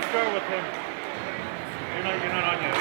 to start with him. You're not on yet.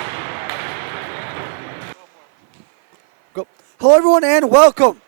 Go. Hello, everyone, and welcome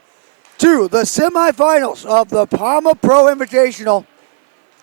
to the semifinals of the Pama Pro Invitational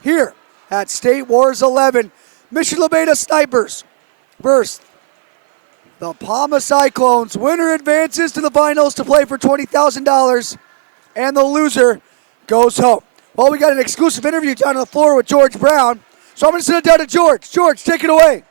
here at State Wars 11. Mission Labeda Snipers versus the Pama Cyclones. Winner advances to the finals to play for $20,000, and the loser goes home. Well, we got an exclusive interview down on the floor with George Brown, so I'm going to send it down to George. George, take it away.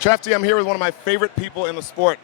Trefty, I'm here with one of my favorite people in the sport,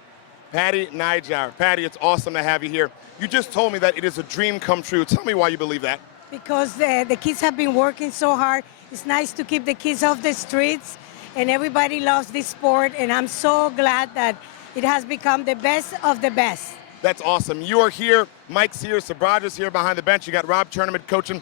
Patty Nijar. Patty, it's awesome to have you here. You just told me that it is a dream come true. Tell me why you believe that. Because the kids have been working so hard. It's nice to keep the kids off the streets, and everybody loves this sport, and I'm so glad that it has become the best of the best. That's awesome. You are here, Mike's here, Sabraja's here behind the bench. You got Rob Tournament coaching.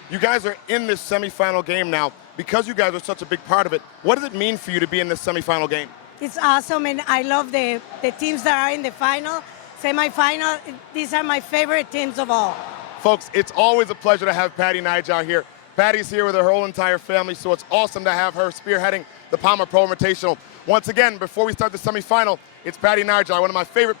You guys are in this semifinal game now. Because you guys are such a big part of it, what does it mean for you to be in this semifinal game? It's awesome, and I love the teams that are in the final, semifinal. These are my favorite teams of all. Folks, it's always a pleasure to have Patty Nijar here. Patty's here with her whole entire family, so it's awesome to have her spearheading the Pama Pro Invitational. Once again, before we start the semifinal, it's Patty Nijar, one of my favorite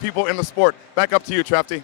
people in the sport. Back up to you, Trefty.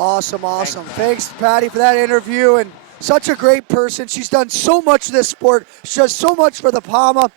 Awesome, awesome. Thanks, Patty, for that interview, and such a great person. She's done so much in this sport. She does so much for the Pama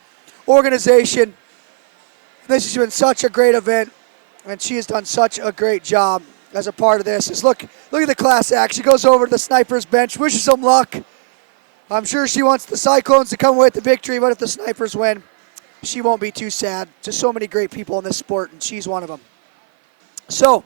organization. This has been such a great event, and she has done such a great job as a part of this. Just look at the class act. She goes over to the Snipers bench, wishes them luck. I'm sure she wants the Cyclones to come away with the victory, but if the Snipers win, she won't be too sad. Just so many great people in this sport, and she's one of them. So,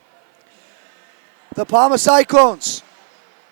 the Pama Cyclones,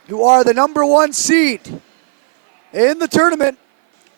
who are the #1 seed in the tournament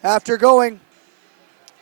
after going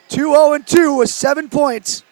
2-0-2 with 7 points,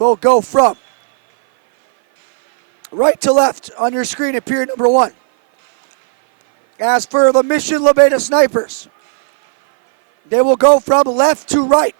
will go from right to left on your screen at period #1. As for the Mission Labeda Snipers, they will go from left to right,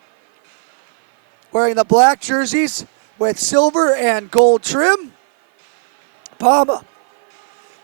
wearing the black jerseys with silver and gold trim. Pama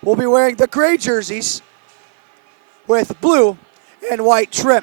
will be wearing the gray jerseys with blue and white trim.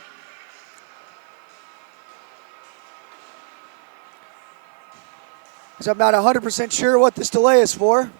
As I'm not 100% sure what this delay is for.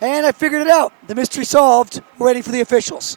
And I figured it out. The mystery solved. We're waiting for the officials.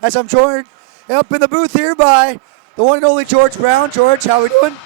As I'm joined up in the booth here by the one and only George Brown. George, how are we doing?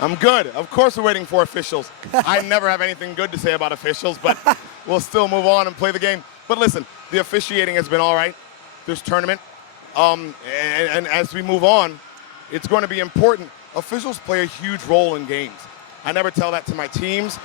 I'm good. Of course we're waiting for officials. I never have anything good to say about officials, but we'll still move on and play the game. But listen, the officiating has been all right this tournament. And as we move on, it's going to be important. Officials play a huge role in games. I never tell that to my teams,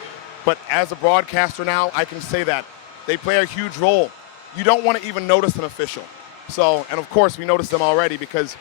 but as a broadcaster now, I can say that. They play a huge role. You don't want to even notice an official. So, and of course, we noticed them already because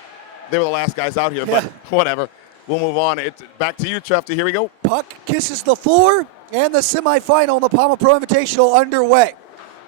they were the last guys out here, but whatever. We'll move on. It's back to you, Trefty. Here we go. Puck kisses the floor, and the semifinal in the Pama Pro Invitational underway.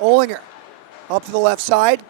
Olinger up to the left side.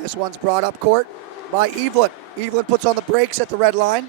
This one's brought up court by Evelyn. Evelyn puts on the brakes at the red line.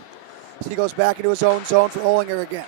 So he goes back into his own zone for Olinger again.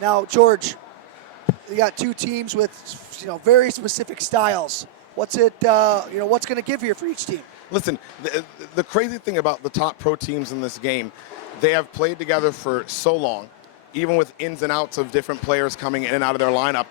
Now, George, you got two teams with very specific styles. What's it? What's going to give here for each team? Listen, the crazy thing about the top pro teams in this game, they have played together for so long, even with ins and outs of different players coming in and out of their lineup.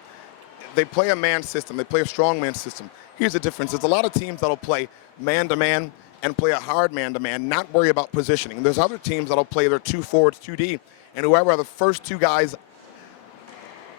They play a man system. They play a strong man system. Here's the difference. There's a lot of teams that'll play man-to-man and play a hard man-to-man, not worry about positioning. There's other teams that'll play their 2 forwards, 2D, and whoever are the first 2 guys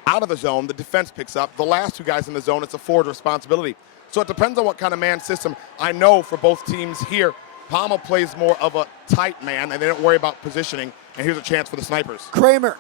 out of the zone, the defense picks up. The last 2 guys in the zone, it's a forward responsibility. So it depends on what kind of man system. I know for both teams here, Pama plays more of a tight man, and they don't worry about positioning. And here's a chance for the Snipers. Kramer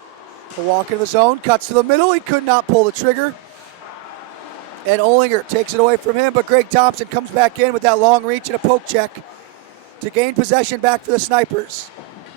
will walk into the zone, cuts to the middle. He could not pull the trigger. And Olinger takes it away from him, but Greg Thompson comes back in with that long reach and a poke check to gain possession back for the Snipers.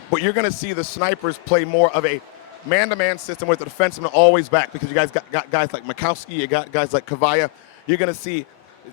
But you're going to see the Snipers play more of a man-to-man system with the defenseman always back, because you guys got guys like Mikowski, you got guys like Kavaya. You're going to see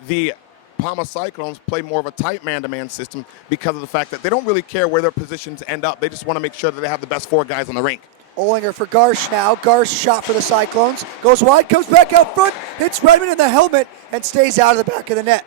the Pama Cyclones play more of a tight man-to-man system because of the fact that they don't really care where their positions end up. They just want to make sure that they have the best 4 guys on the rink. Olinger for Garsh now. Garsh shot for the Cyclones. Goes wide, comes back out front, hits Redmond in the helmet, and stays out of the back of the net.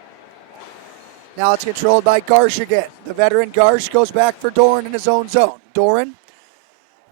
Now it's controlled by Garsh again. The veteran Garsh goes back for Doran in his own zone. Doran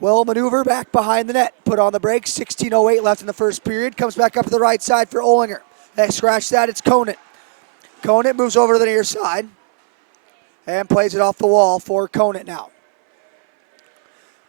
will maneuver back behind the net. Put on the brakes. 16:08 left in the first period. Comes back up to the right side for Olinger. They scratch that. It's Conant. Conant moves over to the near side and plays it off the wall for Conant now.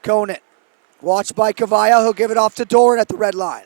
Conant, watched by Cavalla. He'll give it off to Doran at the red line.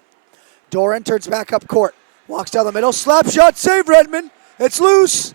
Doran turns back up court. Walks down the middle. Slap shot. Save Redmond. It's loose.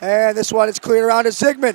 And this one is cleared around to Zygmunt.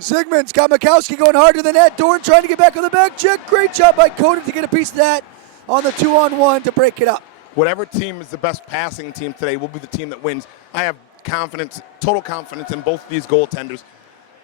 Zygmunt's got Mikowski going hard to the net. Doran trying to get back on the back check. Great job by Conant to get a piece of that on the 2-on-1 to break it up. Whatever team is the best passing team today will be the team that wins. I have confidence, total confidence in both of these goaltenders.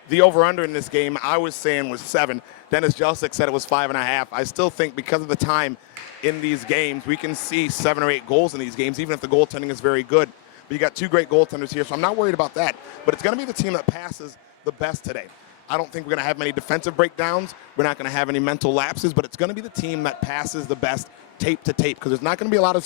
The over-under in this game, I was saying was 7. Dennis Jelcik said it was 5.5. I still think because of the time in these games, we can see 7 or 8 goals in these games, even if the goaltending is very good. But you got 2 great goaltenders here, so I'm not worried about that. But it's going to be the team that passes the best today. I don't think we're going to have many defensive breakdowns. We're not going to have any mental lapses, but it's going to be the team that passes the best tape to tape because there's not going to be a lot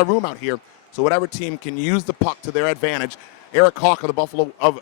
of room out here. So whatever team can use the puck to their advantage. Eric Hawk of the Buffalo of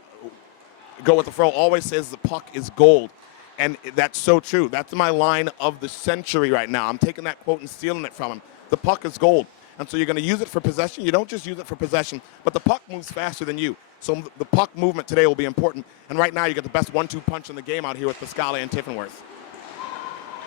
Go With The Fro always says the puck is gold. And that's so true. That's my line of the century right now. I'm taking that quote and stealing it from him. The puck is gold. And so you're going to use it for possession. You don't just use it for possession, but the puck moves faster than you. So the puck movement today will be important. And right now you got the best 1-2 punch in the game out here with Pascale and Tiffenworth.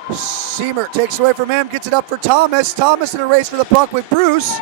Seamer takes away from him, gets it up for Thomas. Thomas in a race for the puck with Bruce.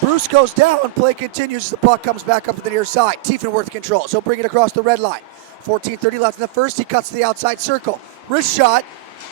Bruce goes down, play continues, the puck comes back up to the near side. Tiefenworth controls, he'll bring it across the red line. 14:30 left in the first, he cuts to the outside circle. Wrist shot,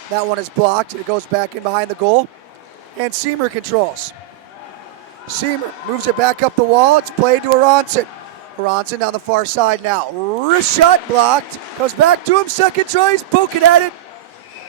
that one is blocked, and it goes back in behind the goal. And Seamer controls. Seamer moves it back up the wall, it's played to Aronson. Aronson down the far side now. Wrist shot blocked, goes back to him, second try, he's poking at it.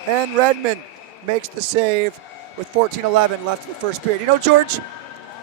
And Redmond makes the save with 14:11 left in the first period. You know, George,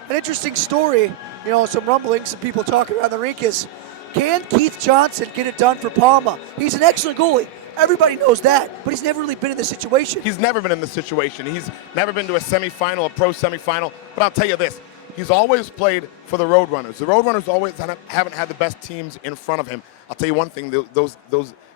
an interesting story, you know, some rumblings, some people talking around the rink is, can Keith Johnson get it done for Pama? He's an excellent goalie. Everybody knows that, but he's never really been in this situation. He's never been in this situation. He's never been to a semifinal, a pro semifinal. But I'll tell you this, he's always played for the Roadrunners. The Roadrunners always haven't had the best teams in front of him. I'll tell you one thing, those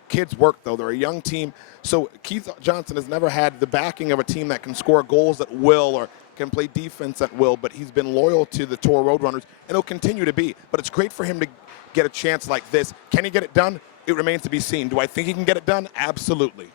kids work, though. They're a young team. So Keith Johnson has never had the backing of a team that can score goals at will or can play defense at will, but he's been loyal to the Toro Roadrunners, and he'll continue to be. But it's great for him to get a chance like this. Can he get it done? It remains to be seen. Do I think he can get it done? Absolutely.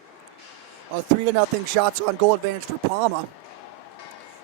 A 3-0 shots on goal advantage for Pama.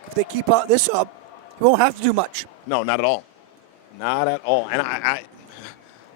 If they keep this up, he won't have to do much. No, not at all. Not at all. And I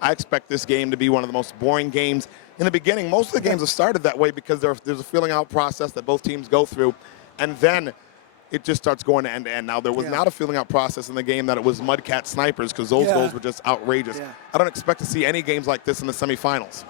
expect this game to be one of the most boring games in the beginning. Most of the games have started that way because there's a filling out process that both teams go through, and then it just starts going to end to end. Now, there was not a filling out process in the game that it was Mudcat Snipers because those goals were just outrageous. Yeah. I don't expect to see any games like this in the semifinals.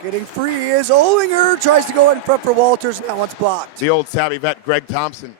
Getting free is Olinger, tries to go in front for Walters, and that one's blocked. The old savvy vet, Greg Thompson,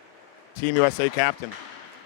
Team USA captain.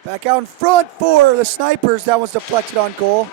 Back out in front for the Snipers. That one's deflected on goal,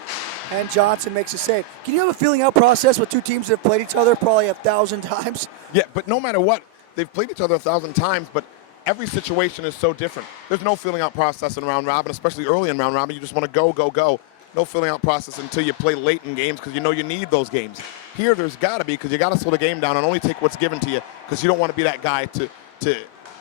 and Johnson makes a save. Can you have a filling out process with two teams that have played each other probably 1,000 times? Yeah, but no matter what, they've played each other 1,000 times, but every situation is so different. There's no filling out process in round robin, especially early in round robin. You just want to go, go, go. No filling out process until you play late in games because you know you need those games. Here, there's got to be because you got to slow the game down and only take what's given to you because you don't want to be that guy to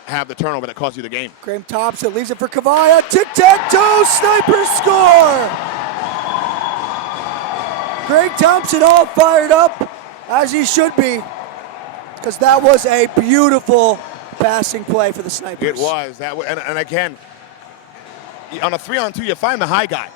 have the turnover that costs you the game. Graham Thompson leaves it for Cavalla. Tic-tac-toe, Sniper score! Greg Thompson all fired up, as he should be, because that was a beautiful passing play for the Snipers. It was. And again, on a 3-on-2, you find the high guy.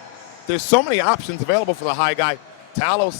There's so many options available for the high guy. Tallow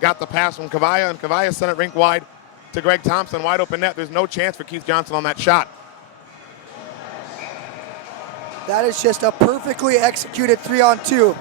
got the pass from Cavalla, and Cavalla sent it rink wide to Greg Thompson, wide open net. There's no chance for Keith Johnson on that shot. That is just a perfectly executed 3-on-2.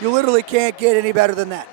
You literally can't get any better than that.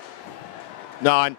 No, and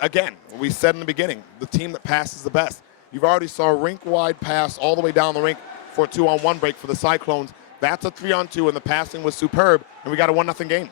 again, we said in the beginning, the team that passes the best. You've already saw a rink-wide pass all the way down the rink for a 2-on-1 break for the Cyclones. That's a 3-on-2, and the passing was superb, and we got a 1-0 game.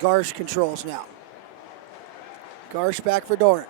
Garsh controls now. Garsh back for Doran.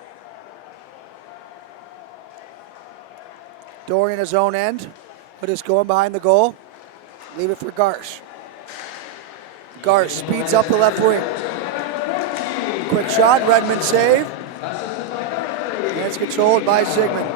Dorian his own end. But is going behind the goal. Leave it for Garsh. Garsh speeds up the left wing. Quick shot, Redmond save. And it's controlled by Zygmunt.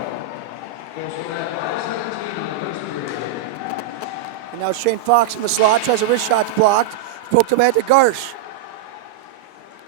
And now Shane Fox in the slot, tries a wrist shot blocked. Poked him ahead to Garsh.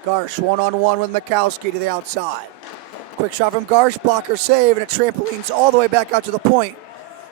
Garsh one-on-one with Mikowski to the outside. Quick shot from Garsh, blocker save, and it trampolines all the way back out to the point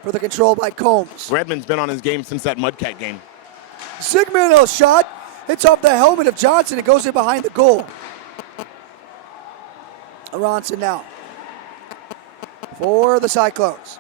for the control by Combs. Redmond's been on his game since that Mudcat game. Zygmunt a shot. It's off the helmet of Johnson. It goes in behind the goal. Aronson now for the Cyclones.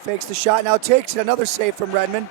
Fakes the shot, now takes it. Another save from Redmond.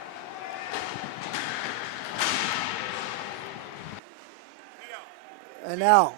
And now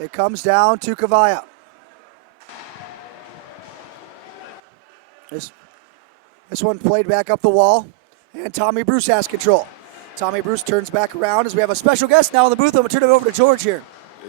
it comes down to Kavaya. This one played back up the wall, and Tommy Bruce has control. Tommy Bruce turns back around as we have a special guest now in the booth. I'm going to turn it over to George here.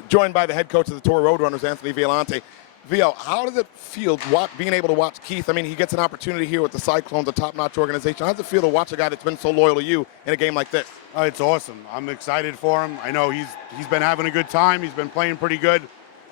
Joined by the head coach of the Tour Roadrunners, Anthony Violante. Vio, how does it feel being able to watch Keith? I mean, he gets an opportunity here with the Cyclones, a top-notch organization. How does it feel to watch a guy that's been so loyal to you in a game like this? It's awesome. I'm excited for him. I know he's been having a good time. He's been playing pretty good.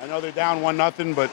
I know they're down 1-0, but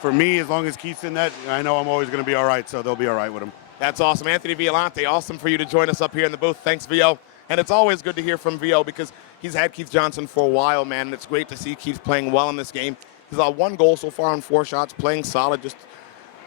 for me, as long as Keith's in that, I know I'm always going to be all right, so they'll be all right with him. That's awesome. Anthony Violante, awesome for you to join us up here in the booth. Thanks, Vio. And it's always good to hear from Vio because he's had Keith Johnson for a while, man, and it's great to see Keith playing well in this game. He's got 1 goal so far on 4 shots, playing solid, just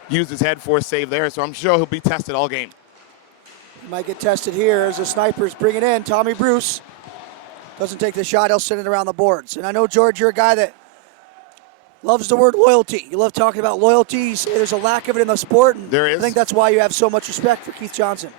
used his head for a save there, so I'm sure he'll be tested all game. He might get tested here as the snipers bring it in. Tommy Bruce doesn't take the shot, he'll send it around the boards. And I know, George, you're a guy that loves the word loyalty. You love talking about loyalty. You say there's a lack of it in the sport. And there is. I think that's why you have so much respect for Keith Johnson.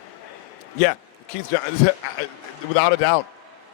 Yeah, Keith Johnson, without a doubt.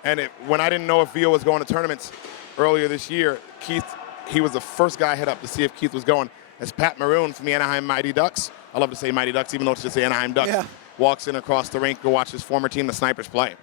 And when I didn't know if Vio was going to tournaments earlier this year, he was the first guy I hit up to see if Keith was going. As Pat Maroon from the Anaheim Mighty Ducks, I love to say Mighty Ducks, even though it's just the Anaheim Ducks, walks in across the rink to watch his former team, the Snipers, play.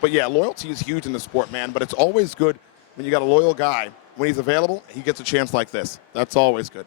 But yeah, loyalty is huge in the sport, man. But it's always good when you got a loyal guy. When he's available, he gets a chance like this. That's always good.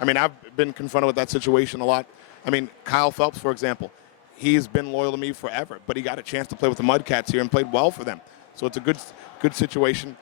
I mean, I've been confronted with that situation a lot. I mean, Kyle Phelps, for example, he's been loyal to me forever, but he got a chance to play with the Mudcats here and played well for them. So it's a good situation.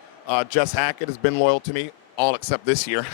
Jess Hackett has been loyal to me, all except this year.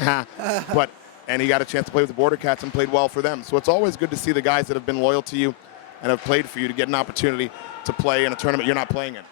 And he got a chance to play with the Border Cats and played well for them. So it's always good to see the guys that have been loyal to you and have played for you to get an opportunity to play in a tournament you're not playing in.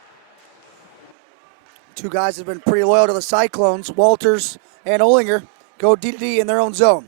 2 guys have been pretty loyal to the Cyclones. Walters and Olinger go D-to-D in their own zone.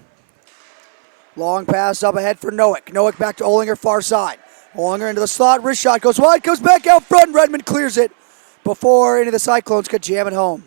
Long pass up ahead for Nowick. Nowick back to Olinger, far side. Olinger into the slot, wrist shot goes wide, comes back out front. Redmond clears it before any of the Cyclones could jam it home.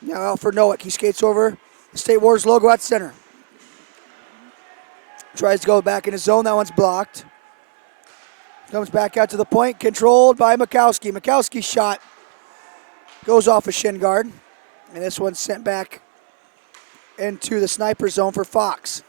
Now out for Nowick. He skates over the State Wars logo at center. Tries to go back in his zone. That one's blocked. Comes back out to the point, controlled by Mikowski. Mikowski's shot goes off a shin guard. And this one's sent back into the sniper zone for Fox.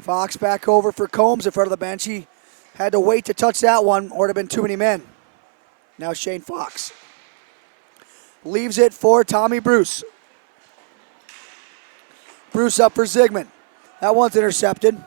Fox back over for Combs in front of the bench. He had to wait to touch that one or it would have been too many men. Now Shane Fox leaves it for Tommy Bruce. Bruce up for Zygmunt. That one's intercepted.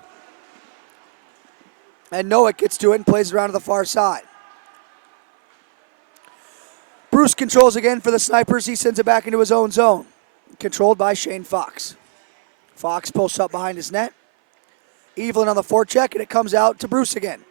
And Nowick gets to it and plays around to the far side. Bruce controls again for the Snipers. He sends it back into his own zone. Controlled by Shane Fox. Fox posts up behind his net. Evelyn on the forecheck, and it comes out to Bruce again.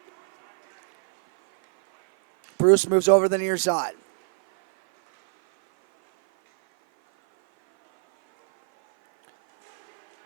Bruce moves over the near side.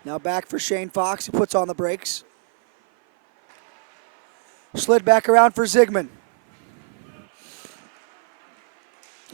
Now back for Shane Fox, who puts on the brakes. Slid back around for Zygmunt.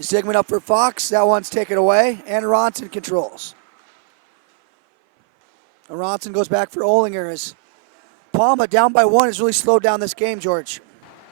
Zygmunt up for Fox. That one's taken away, and Aronson controls. Aronson goes back for Olinger as Pama, down by 1, has really slowed down this game, George.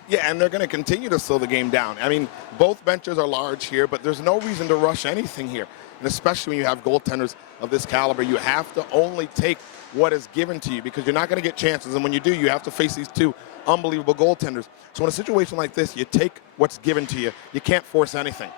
Yeah, and they're going to continue to slow the game down. I mean, both benches are large here, but there's no reason to rush anything here. And especially when you have goaltenders of this caliber, you have to only take what is given to you because you're not going to get chances. And when you do, you have to face these 2 unbelievable goaltenders. So in a situation like this, you take what's given to you. You can't force anything.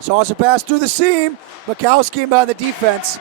Saws a pass through the seam. Mikowski by the defense,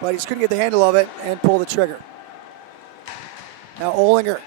but he just couldn't get the handle of it and pull the trigger. Now Olinger,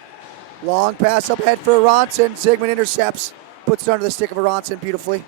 long pass up ahead for Aronson. Zygmunt intercepts, puts it under the stick of Aronson beautifully.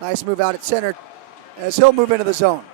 Nice move out at center as he'll move into the zone.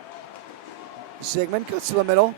Zygmunt cuts to the middle,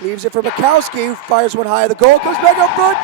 leaves it for Mikowski, who fires one high of the goal, comes back up front,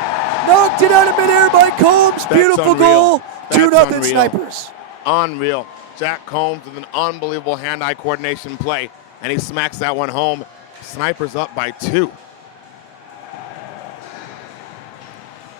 knocked it out of midair by Combs. Beautiful goal, 2-0 Snipers. Unreal. Jack Combs with an unbelievable hand-eye coordination play, and he smacks that one home. Snipers up by 2.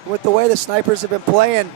With the way the Snipers have been playing,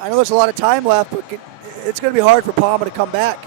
I know there's a lot of time left, but it's going to be hard for Pama to come back.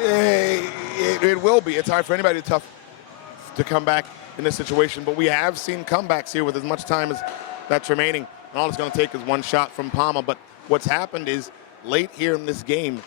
It will be. It's hard for anybody to come back in this situation, but we have seen comebacks here with as much time as that's remaining. And all it's going to take is one shot from Pama. But what's happened is late here in this game,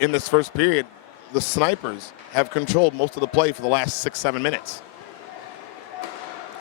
in this first period, the Snipers have controlled most of the play for the last 6-7 minutes.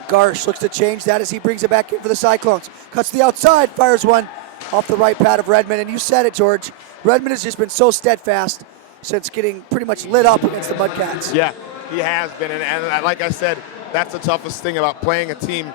Garsh looks to change that as he brings it back in for the Cyclones. Cuts to the outside, fires one off the right pad of Redmond. And you said it, George. Redmond has just been so steadfast since getting pretty much lit up against the Mudcats. Yeah, he has been. And like I said, that's the toughest thing about playing a team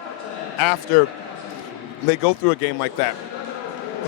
after they go through a game like that.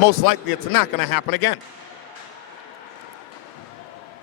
Most likely it's not going to happen again.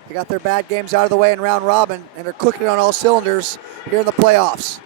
They got their bad games out of the way in round robin and are clicking it on all cylinders here in the playoffs.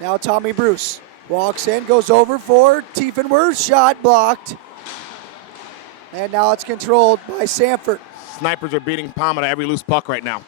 Now Tommy Bruce walks in, goes over for Tiefenwerth, shot blocked. And now it's controlled by Sanford. Snipers are beating Pama to every loose puck right now.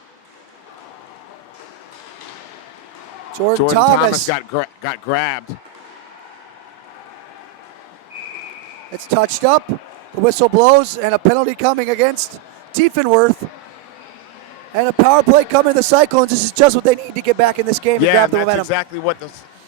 Jordan Thomas got grabbed. It's touched up. The whistle blows and a penalty coming against Tiefenwerth. And a power play coming to the Cyclones. This is just what they need to get back in this game and grab the momentum. That's exactly what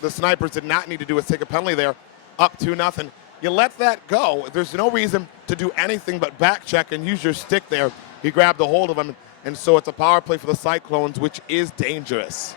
the Snipers did not need to do, is take a penalty there, up 2-0. You let that go. There's no reason to do anything but back check and use your stick there. He grabbed a hold of him, and so it's a power play for the Cyclones, which is dangerous.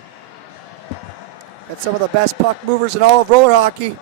That's some of the best puck movers in all of roller hockey.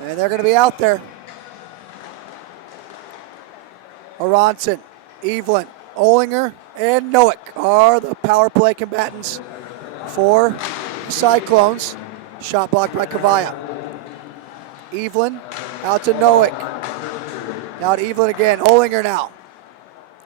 And they're going to be out there. Aronson, Evelyn, Olinger, and Noack are the power play combatants for the Cyclones. Shot blocked by Kavaya. Evelyn out to Noack. Now to Evelyn again. Olinger now.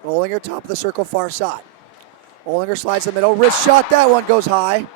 Olinger top of the circle, far side. Olinger slides in the middle. Wrist shot. That one goes high.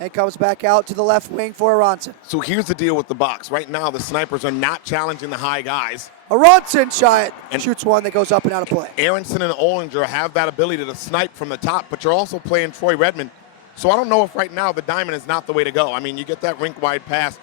And comes back out to the left wing for Aronson. So here's the deal with the box. Right now, the Snipers are not challenging the high guys. Aronson shoots one that goes up and out of play. Aronson and Olinger have that ability to snipe from the top, but you're also playing Troy Redmond. So I don't know if right now the diamond is not the way to go. I mean, you get that rink-wide pass.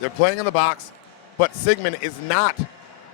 They're playing in the box, but Zygmunt is not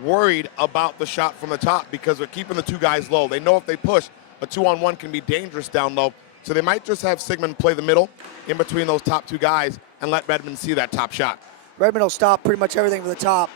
worried about the shot from the top because they're keeping the two guys low. They know if they push, a 2-on-1 can be dangerous down low. So they might just have Zygmunt play the middle in between those top two guys and let Redmond see that top shot. Redmond will stop pretty much everything from the top.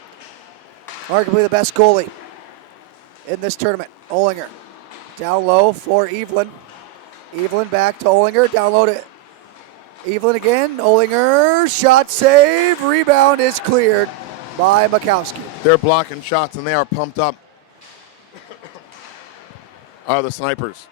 Arguably the best goalie in this tournament. Olinger down low for Evelyn. Evelyn back to Olinger, down low to Evelyn again. Olinger, shot save, rebound is cleared by Mikowski. They're blocking shots and they are pumped up. Are the Snipers.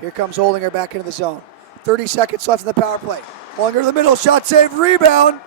Here comes Olinger back into the zone. 30 seconds left in the power play. Olinger in the middle, shot save, rebound.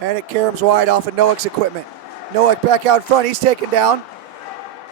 And it caroms wide off of Noack's equipment. Noack back out front, he's taken down.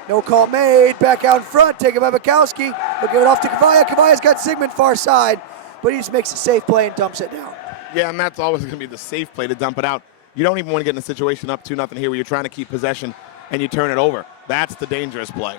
No call made, back out in front, taken by Mikowski. He'll give it off to Kavaya. Kavaya's got Zygmunt far side, but he just makes a safe play and dumps it down. Yeah, and that's always going to be the safe play to dump it out. You don't even want to get in a situation up 2-0 here where you're trying to keep possession and you turn it over. That's the dangerous play.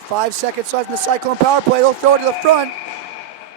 5 seconds left in the Cyclone power play. They'll throw it to the front.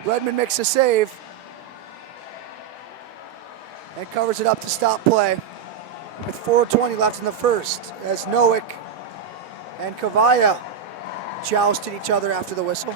Redmond makes a save and covers it up to stop play with 4:20 left in the first as Noack and Kavaya jousted each other after the whistle.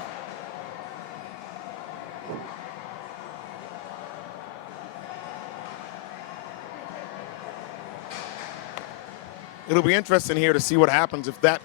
It'll be interesting here to see what happens if the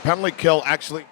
penalty kill actually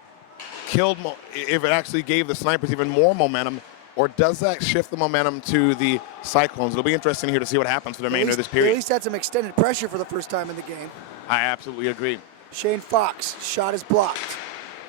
if it actually gave the Snipers even more momentum or does that shift the momentum to the Cyclones? It'll be interesting here to see what happens for the remainder of this They period. at least had some extended pressure for the first time in the game. I absolutely agree. Shane Fox, shot is blocked.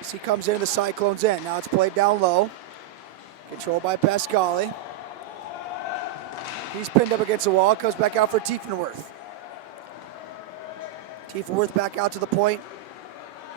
As he comes into the Cyclones end. Now it's played down low. Controlled by Pascali. He's pinned up against the wall, comes back out for Tiefenworth. Tiefenworth back out to the point,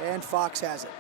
and Fox has it.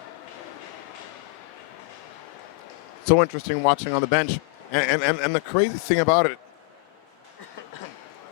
So interesting watching on the bench. And the crazy thing about it,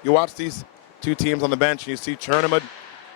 you watch these two teams on the bench, and you see Chernomid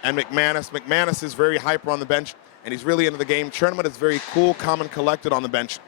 and McManus. McManus is very hyper on the bench, and he's really into the game. Chernomid is very cool, calm, and collected on the bench.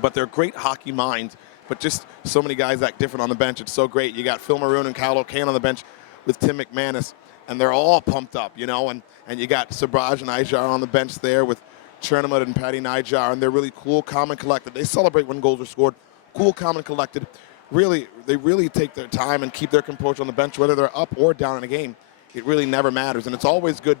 But they're great hockey minds, but just so many guys act different on the bench. It's so great. You got Phil Maroon and Kyle O'Kane on the bench with Tim McManus, and they're all pumped up, you know, and you got Sabraj and Ijar on the bench there with Chernomid and Patty Nijar, and they're really cool, calm, and collected. They celebrate when goals are scored. Cool, calm, and collected. Really, they really take their time and keep their composure on the bench, whether they're up or down in a game. It really never matters, and it's always good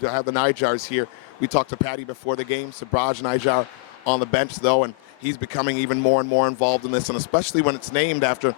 to have the Nijars here. We talked to Patty before the game, Sabraj and Ijar on the bench, though, and he's becoming even more and more involved in this, and especially when it's named after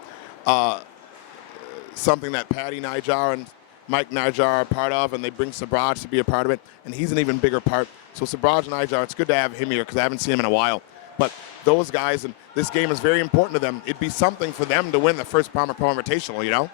something that Patty Nijar and Mike Nijar are part of, and they bring Sabraj to be a part of it, and he's an even bigger part. So Sabraj and Nijar, it's good to have him here because I haven't seen him in a while. But those guys, and this game is very important to them. It'd be something for them to win the first Pama Pro Invitational, you know?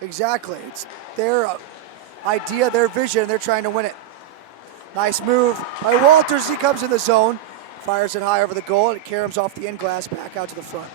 Exactly. It's their idea, their vision, they're trying to win it. Nice move by Walters. He comes in the zone, fires it high over the goal, and it caroms off the end glass back out to the front.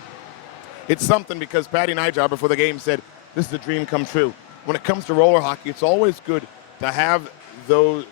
It's something because Patty Nijar before the game said, this is a dream come true. When it comes to roller hockey, it's always good to have those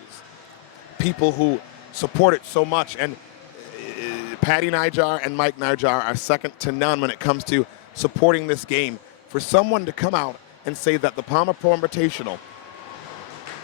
people who support it so much. And Patty Nijar and Mike Nijar are second to none when it comes to supporting this game. For someone to come out and say that the Pama Pro Invitational,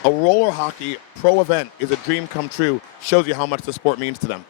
a roller hockey pro event, is a dream come true, shows you how much the sport means to them.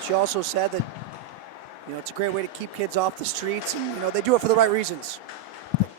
She also said that, you know, it's a great way to keep kids off the streets, and, you know, they do it for the right reasons.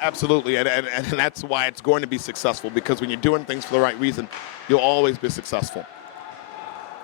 Absolutely, and that's why it's going to be successful, because when you're doing things for the right reason, you'll always be successful.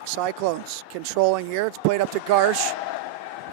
Cyclones controlling here. It's played up to Garsh.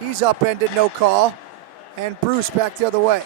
He's upended, no call. And Bruce back the other way.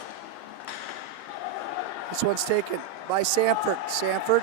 This one's taken by Sanford. Sanford,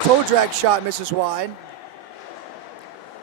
toe drag shot, misses wide.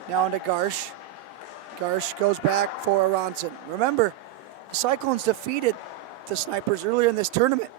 Now into Garsh. Garsh goes back for Aronson. Remember, the Cyclones defeated the Snipers earlier in this tournament.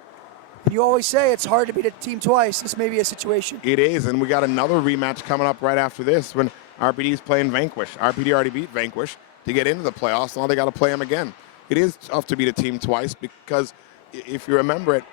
And you always say it's hard to beat a team twice. This may be a situation. It is, and we got another rematch coming up right after this when RPD's playing Vanquish. RPD already beat Vanquish to get into the playoffs, now they got to play them again. It is tough to beat a team twice because if you remember it,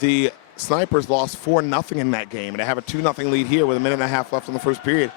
the Snipers lost 4-0 in that game, and to have a 2-0 lead here with a minute and a half left in the first period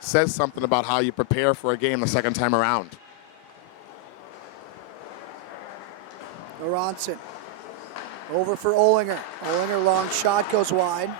says something about how you prepare for a game the second time around. Aronson over for Olinger. Olinger, long shot, goes wide.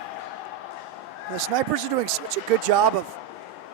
And the Snipers are doing such a good job of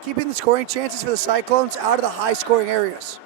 keeping the scoring chances for the Cyclones out of the high-scoring areas.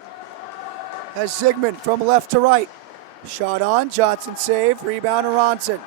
As Zygmunt from left to right. Shot on, Johnson save, rebound Aronson.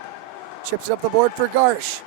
Chips it up the board for Garsh.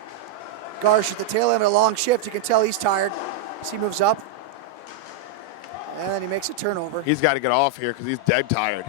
Garsh at the tail end of a long shift. You can tell he's tired as he moves up. And then he makes a turnover. He's got to get off here because he's dead tired.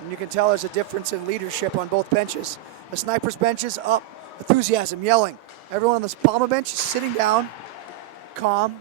And you can tell there's a difference in leadership on both benches. The Snipers benches up, enthusiasm, yelling. Everyone on the Pama bench is sitting down, calm,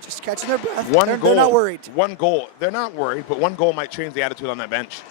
just catching their breath. They're not worried. One goal. They're not worried, but one goal might change the attitude on that bench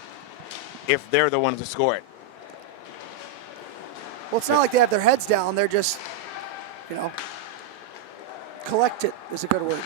if they're the ones to score it. Well, it's not like they have their heads down. They're just, you know, collected is a good word.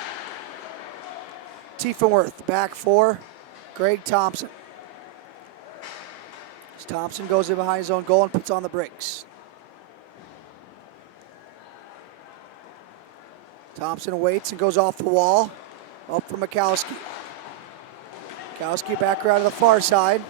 Tiefenworth back for Greg Thompson. As Thompson goes in behind his own goal and puts on the brakes. Thompson waits and goes off the wall. Up for Mikowski. Mikowski back around to the far side.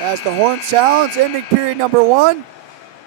As the horn sounds, ending period number 1.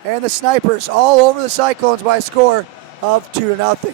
And the Snipers all over the Cyclones by a score of 2-0.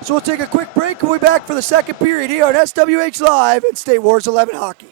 So we'll take a quick break and we'll be back for the second period here on SWH Live and State Wars 11 Hockey.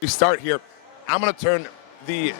We start here. I'm going to turn the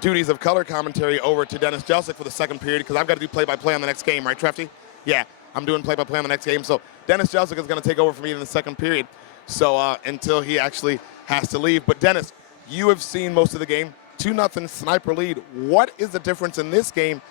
duties of color commentary over to Dennis Jelsic for the second period because I've got to do play-by-play on the next game, right, Trefty? Yeah, I'm doing play-by-play on the next game. So Dennis Jelsic is going to take over for me in the second period. So until he actually has to leave. But Dennis, you have seen most of the game. 2-0 Sniper lead. What is the difference in this game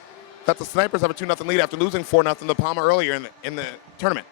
that the Snipers have a 2-0 lead after losing 4-0 to Pama earlier in the tournament?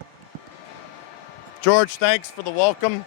George, thanks for the welcome.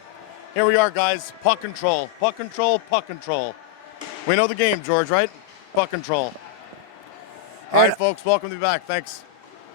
Here we are, guys. Puck control, puck control, puck control. We know the game, George, right? Puck control. All right, folks, welcome to be back. Thanks.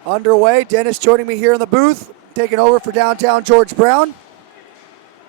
Underway. Dennis joining me here in the booth, taking over for downtown George Brown.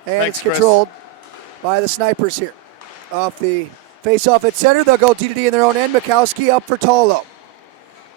And Thanks, it's controlled by the Snipers here. Off the face-off at center, they'll go D-to-D in their own end. Mikowski up for Tolo.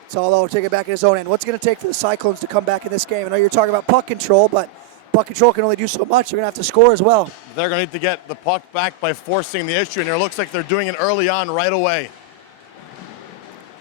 Tolo will take it back in his own end. What's it going to take for the Cyclones to come back in this game? I know you're talking about puck control, but puck control can only do so much. They're going to have to score as well. They're going to need to get the puck back by forcing the issue, and it looks like they're doing it early on right away.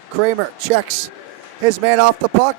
Kramer checks his man off the puck,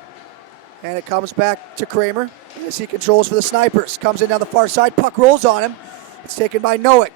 and it comes back to Kramer as he controls for the Snipers. Comes in down the far side, puck rolls on him. It's taken by Nowick.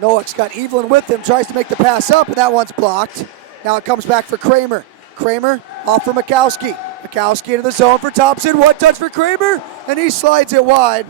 Nowick's got Evelyn with him, tries to make the pass up, and that one's blocked. Now it comes back for Kramer. Kramer off for Mikowski. Mikowski into the zone for Thompson. One touch for Kramer, and he slides it wide.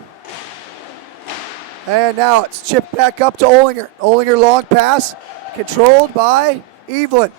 And now it's chipped back up to Olinger. Olinger long pass, controlled by Evelyn.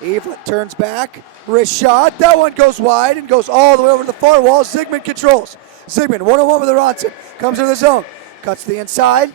Evelyn turns back, wrist shot. That one goes wide and goes all the way over to the far wall. Zygmunt controls. Zygmunt, 1-on-1 with Aronson. Comes into the zone, cuts to the inside.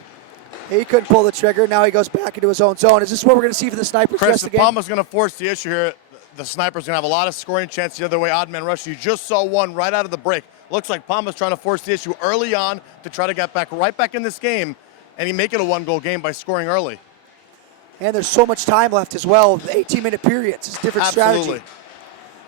He couldn't pull the trigger. Now he goes back into his own zone. Is this what we're going to see for the Snipers Chris, rest of if the game? Palma's going to force the issue here, the Snipers going to have a lot of scoring chances the other way. Odd man rush. You just saw one right out of the break. Looks like Palma's trying to force the issue early on to try to get right back in this game, and he make it a one-goal game by scoring early. And there's so much time left as well. 18-minute periods. It's a different Absolutely.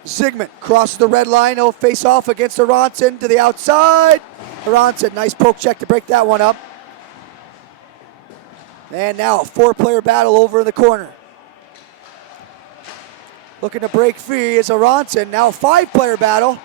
strategy. Zygmunt crosses the red line. He'll face off against Aronson to the outside. Aronson, nice poke check to break that one up. And now a 4-player battle over in the corner. Looking to break free is Aronson. Now a 5-player battle.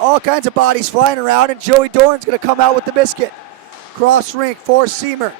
All kinds of bodies flying around, and Joey Doran's going to come out with the biscuit. Cross rink for Seamer.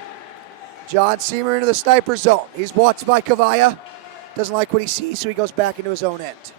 John Seamer into the Sniper zone. He's watched by Kavaya. Doesn't like what he sees, so he goes back into his own end.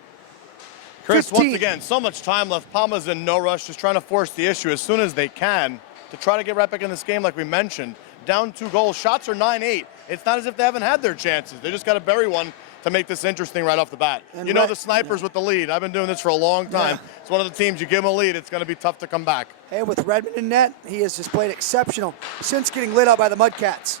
Chris, 15. once again, so much time left. Palma's in no rush, just trying to force the issue as soon as they can to try to get right back in this game like we mentioned. Down 2 goals. Shots are 9-8. It's not as if they haven't had their chances. They just got to bury one to make this interesting right off the bat. And you know the Snipers with the lead. I've been doing this for a long time. Yeah. It's one of the teams, you give them a lead, it's going to be tough to come back. And with Redmond in net, he has just played exceptional since getting lit up by the Mudcats.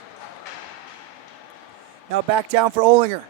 Now back down for Olinger.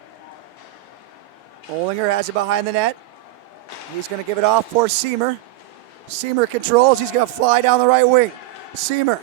Olinger has it behind the net. He's going to give it off for Seamer. Seamer controls. He's going to fly down the right wing. Seamer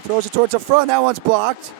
throws it towards the front. That one's blocked.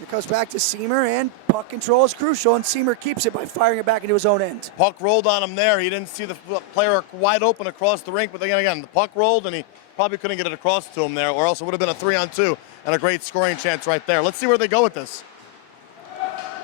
It comes back to Seamer, and puck control is crucial, and Seamer keeps it by firing it back into his own end. Puck rolled on him there. He didn't see the player wide open across the rink, but again, the puck rolled, and he probably couldn't get it across to him there, or else it would have been a 3-on-2 and a great scoring chance right there. Let's see where they go with this.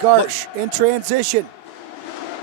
Garsh in transition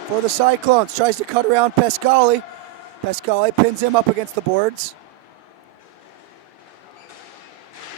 for the Cyclones. Tries to cut around Pascali. Pascali pins him up against the boards.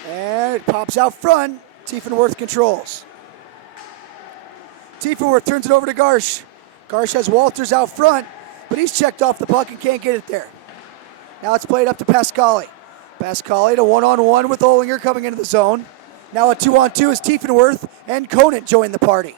And it pops out front. Tiefenworth controls. Tiefenworth turns it over to Garsh. Garsh has Walters out front, but he's checked off the puck and can't get it there. Now it's played up to Pascali. Pascali to 1-on-1 with Olinger coming into the zone. Now a 2-on-2 as Tiefenworth and Conant join the party.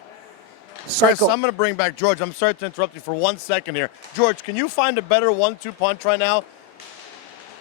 Chris, I'm going to bring back George. I'm sorry to interrupt you for 1 second here. George, can you find a better 1-2 punch right now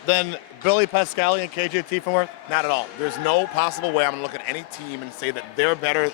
than Billy Pascali and KJ Tiefenworth? Not at all. There's no possible way I'm going to look at any team and say that they're better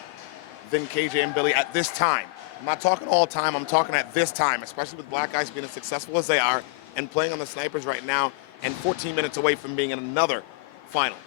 than KJ and Billy at this time. I'm not talking all time. I'm talking at this time, especially with Black Ice being as successful as they are and playing on the Snipers right now and 14 minutes away from being in another final.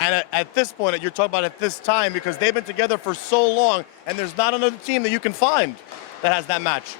And at this point, you're talking about at this time because they've been together for so long, and there's not another team that you can find that has that match.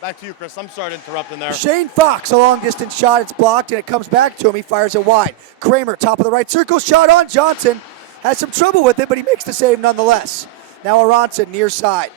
Back to you, Chris. I'm sorry to interrupt in there. Shane Fox, a long-distance shot. It's blocked, and it comes back to him. He fires it wide. Kramer, top of the right circle, shot on Johnson. Has some trouble with it, but he makes the save nonetheless. Now Aronson, near side.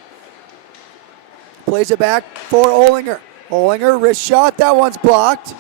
Plays it back for Olinger. Olinger, wrist shot. That one's blocked.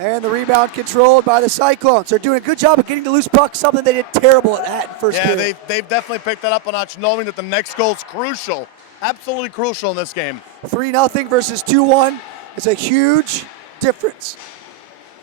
And the rebound controlled by the Cyclones. They're doing a good job of getting the loose puck, something they did terrible at in first period. Yeah, they've definitely picked that up a notch, knowing that the next goal is crucial. Absolutely crucial in this game. 3-0 versus 2-1 is a huge difference.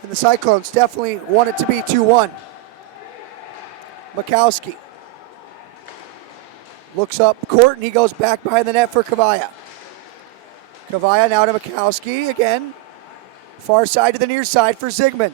And the Cyclones definitely want it to be 2-1. Mikowski looks up court, and he goes back behind the net for Kavaya. Kavaya now to Mikowski again. Far side to the near side for Zygmunt.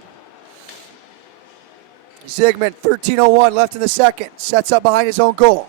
Zygmunt, 13:01 left in the second. Sets up behind his own goal.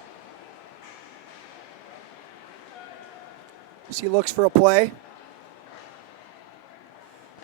As he looks for a play.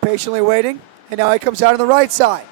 Patiently waiting. And now he comes out on the right side.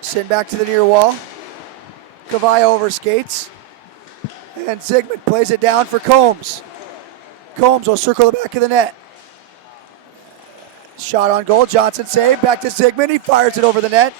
Send back to the near wall. Kavaya overskates. And Zygmunt plays it down for Combs. Combs will circle the back of the net. Shot on goal, Johnson saved, back to Zygmunt, he fires it over the net.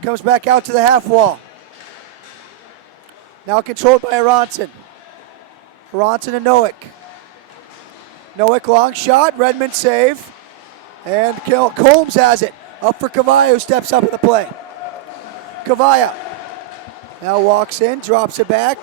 Comes back out to the half wall. Now controlled by Aronson. Aronson and Nowick. Nowick long shot, Redmond save. And Combs has it. Up for Kavaya, who steps up in the play. Kavaya now walks in, drops it back.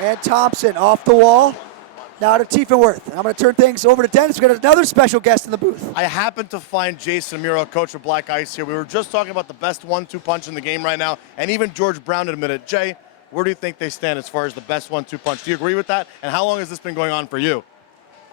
And Thompson off the wall. Now to Tiefenworth. I'm going to turn things over to Dennis. We've got another special guest in the booth. I happened to find Jason Muro, coach of Black Ice here. We were just talking about the best 1-2 punch in the game right now, and even George Brown admitted, Jay, where do you think they stand as far as the best 1-2 punch? Do you agree with that? And how long has this been going on for you?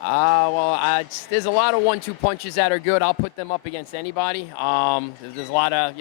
There's a lot of 1-2 punches that are good. I'll put them up against anybody. There's a lot of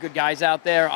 good guys out there.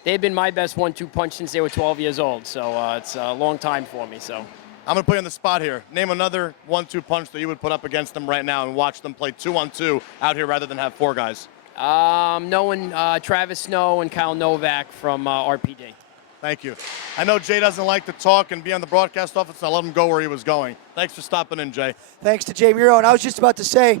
They've been my best 1-2 punch since they were 12 years old, so it's a long time for me. So I'm going to put you on the spot here. Name another 1-2 punch that you would put up against them right now and watch them play 2-on-2 out here rather than have 4 guys. Knowing Travis Snow and Kyle Novak from RPD. Thank you. I know Jay doesn't like to talk and be on the broadcast office, so I'll let him go where he was going. Thanks for stopping in, Jay. Thanks to Jay Muro. And I was just about to say,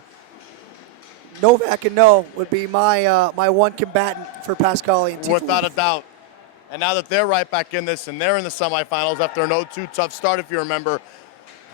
Novak and No would be my one combatant for Pascali and Tiefenworth. Without a doubt. And now that they're right back in this and they're in the semifinals after an 0-2 tough start, if you remember,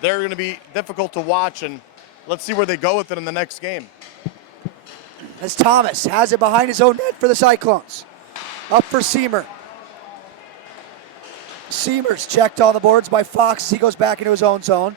they're going to be difficult to watch, and let's see where they go with it in the next game. As Thomas has it behind his own net for the Cyclones. Up for Seymour. Seymour's checked on the boards by Fox as he goes back into his own zone.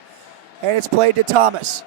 And it's played to Thomas.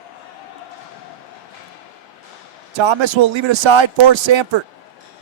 Thomas will leave it aside for Sanford.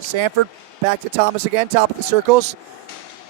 Sanford back to Thomas again, top of the circles.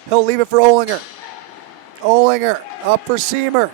He'll leave it for Olinger. Olinger up for Seymour.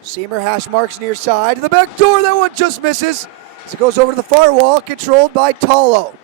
Seymour hash marks near side. To the back door, that one just misses. As it goes over to the far wall, controlled by Tallow.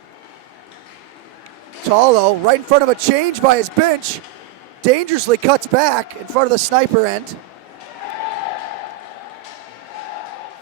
Tallow right in front of a change by his bench. Dangerously cuts back in front of the sniper end.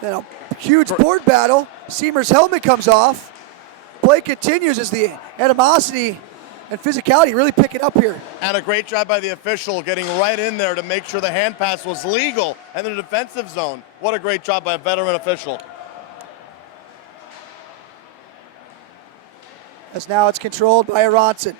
Then a huge board battle. Seymour's helmet comes off. Play continues as the animosity and physicality really pick it up here. And a great job by the official getting right in there to make sure the hand pass was legal and in the defensive zone. What a great job by a veteran official. As now it's controlled by Aronson.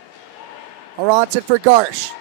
Aronson for Garsh.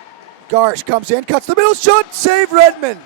Garsh comes in, cuts the middle, shot, save Redmond.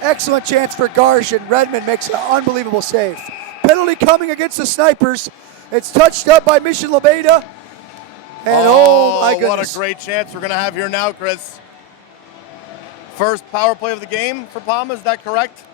Excellent chance for Garsh, and Redmond makes an unbelievable save. Penalty coming against the Snipers. It's touched up by Mission Labeda. And oh my goodness. What a great chance we're going to have here now, Chris. First power play of the game for Pama, is that correct?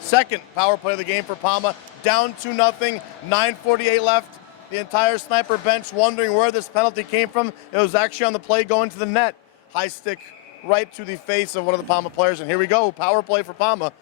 Second power play of the game for Pama. Down 2-0, 9:48 left. The entire Sniper bench wondering where this penalty came from. It was actually on the play going to the net. High stick right to the face of one of the Pama players. And here we go, power play for Pama.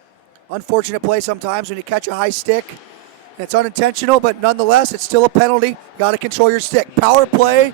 Unfortunate play sometimes when you catch a high stick. And it's unintentional, but nonetheless, it's still a penalty. Got to control your stick. Power play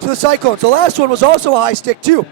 to the Cyclones. The last one was also a high stick, too.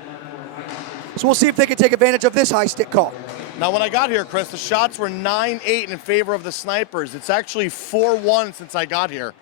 So we'll see if they can take advantage of this high stick call. Now, when I got here, Chris, the shots were 9-8 in favor of the Snipers. It's actually 4-1 since I got here.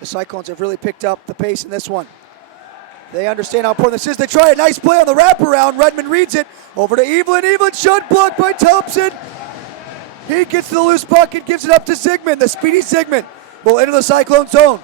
The Cyclones have really picked up the pace in this one. They understand how important this is. They try a nice play on the wraparound. Redmond reads it. Over to Evelyn. Evelyn shot blocked by Thompson. He gets to the loose bucket, gives it up to Zygmunt. The speedy Zygmunt will enter the Cyclone zone.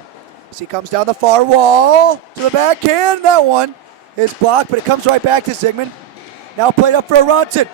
As he comes down the far wall to the backhand. That one is blocked, but it comes right back to Zygmunt. Now played up for Aronson.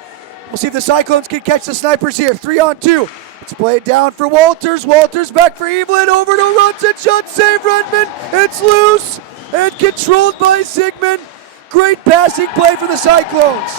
We'll see if the Cyclones can catch the Snipers here. 3-on-2. It's played down for Walters. Walters back for Evelyn. Over to Runson. Shot save Redmond. It's loose and controlled by Sigmund. Great passing play for the Cyclones.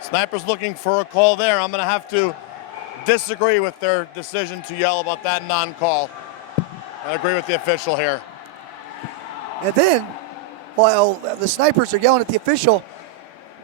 Snipers looking for a call there. I'm going to have to disagree with their decision to yell about that non-call. I agree with the official here. And then, while the Snipers are yelling at the official,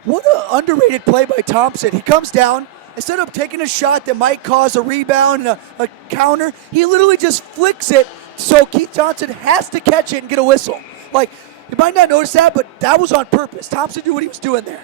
what an underrated play by Thompson. He comes down, instead of taking a shot that might cause a rebound and a counter, he literally just flicks it so Keith Johnson has to catch it and get a whistle. Like, you might not notice that, but that was on purpose. Thompson knew what he was doing there.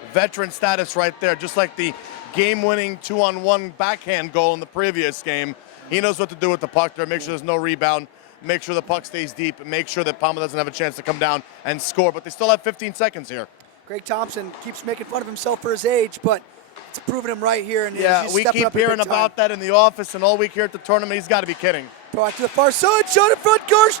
Veteran status right there, just like the game-winning 2-on-1 backhand goal in the previous game. He knows what to do with the puck there, make sure there's no rebound, make sure the puck stays deep, and make sure that Pama doesn't have a chance to come down and score. But they still have 15 seconds here. Greg Thompson keeps making fun of himself for his age, but it's proving him right here. And Yeah, he's we stepping keep up in big hearing time. about that in the office and all week here at the tournament. He's got to be kidding. Throw out to the far side, shot in front, Garsh,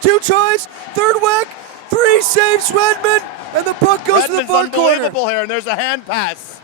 2 tries, third whack, 3 saves Redmond, and the puck goes to the Redmond's far corner. unbelievable here, and there's a hand pass.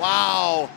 Wow.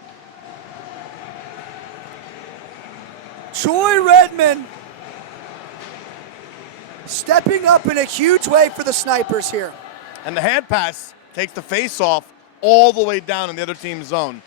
Troy Redmond stepping up in a huge way for the Snipers here. And the hand pass takes the face-off all the way down in the other team's zone.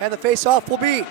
And the face-off will be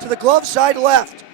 to the glove side left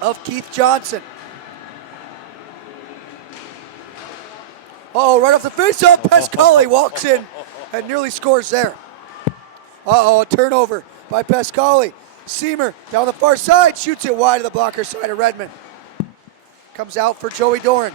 of Keith Johnson. Oh, right off the face-off, Pascali walks in and nearly scores there. Uh-oh, a turnover by Pascali. Seamer down the far side, shoots it wide to the blocker side of Redmond. Comes out for Joey Doran.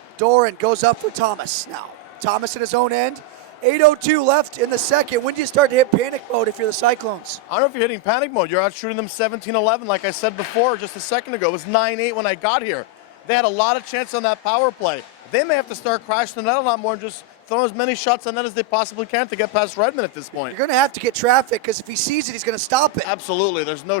Doran goes up for Thomas now. Thomas in his own end. 8:02 left in the second. When do you start to hit panic mode if you're the Cyclones? I don't know if you're hitting panic mode. You're out shooting them 17-11, like I said before just a second ago. It was 9-8 when I got here. They had a lot of chance on that power play. They may have to start crashing the net a lot more and just throw as many shots on net as they possibly can to get past Redmond at this point. You're going to have to get traffic because if he sees it, he's going to stop it. Absolutely. There's no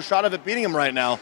shot of it beating him right now.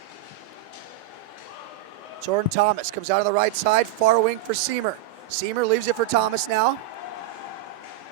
Jordan Thomas comes out of the right side, far wing for Seamer. Seamer leaves it for Thomas now.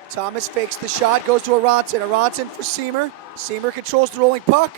Thomas fakes the shot, goes to Aronson. Aronson for Seamer. Seamer controls the rolling puck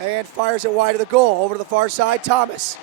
and fires it wide of the goal. Over to the far side, Thomas.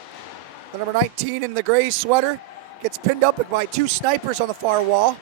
The number 19 in the gray sweater gets pinned up by 2 Snipers on the far wall.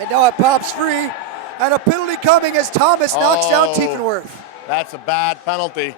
And now it pops free, and a penalty coming as Thomas knocks down Tiefenwerth. That's a bad penalty.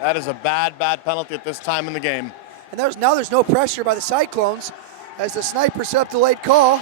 That is a bad penalty at this time in the game. And now there's no pressure by the Cyclones as the Snipers set up the late call.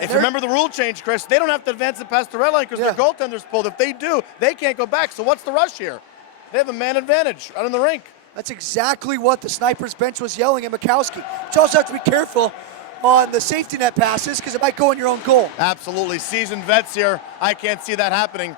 If you remember the rule change, Chris, they don't have to advance it past the red line because their goaltender's pulled. If they do, they can't go back. So what's the rush here? They have a man advantage out in the rink. That's exactly what the Snipers bench was yelling at Mikowski. But you also have to be careful on the safety net passes because it might go in your own goal. Absolutely. Seasoned vets here. I can't see that happening.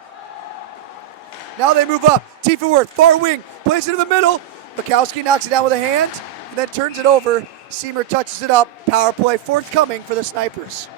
Now they move up. Tiefenwerth, far wing, plays it in the middle. Mikowski knocks it down with a hand and then turns it over. Seamer touches it up. Power play forthcoming for the Snipers.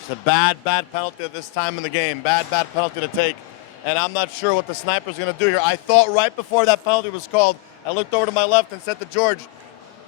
It's a bad penalty at this time in the game. Bad penalty to take. And I'm not sure what the Sniper's going to do here. I thought right before that penalty was called, I looked over to my left and said to George,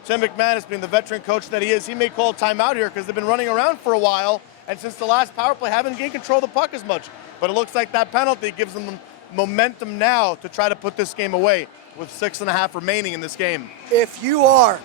Tim McManus, being the veteran coach that he is, he may call a timeout here because they've been running around for a while, and since the last power play, haven't gained control of the puck as much. But it looks like that penalty gives them momentum now to try to put this game away with 6.5 remaining in this game. If you are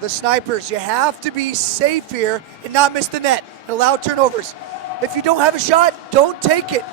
the Snipers, you have to be safe here and not miss the net and allow turnovers. If you don't have a shot, don't take it.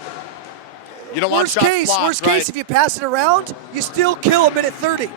You don't want shots blocked, Worst case, if you pass it around, you still kill a minute 30.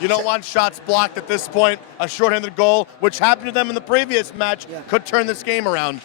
You don't want shots blocked at this point. A shorthanded goal, which happened to them in the previous match, could turn this game around.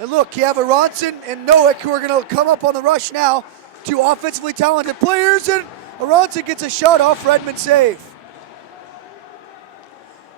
And look, you have Aronson and Nowick who are going to come up on the rush now. 2 offensively talented players, and Aronson gets a shot off Redmond save.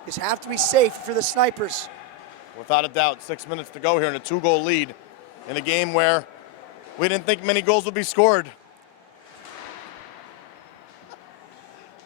Just have to be safe for the Snipers. Without a doubt, 6 minutes to go here in a 2-goal lead in a game where we didn't think many goals would be scored.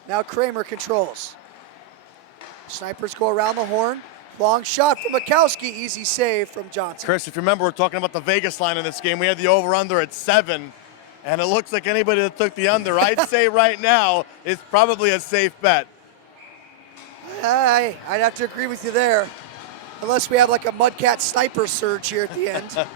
Now Kramer controls. Snipers go around the horn. Long shot from Mikowski. Easy save from Johnson. Chris, if you remember, we're talking about the Vegas line in this game. We had the over-under at 7, and it looks like anybody that took the under, I'd say right now, is probably a safe bet. I'd have to agree with you there. Unless we have like a Mudcat sniper surge here at the end.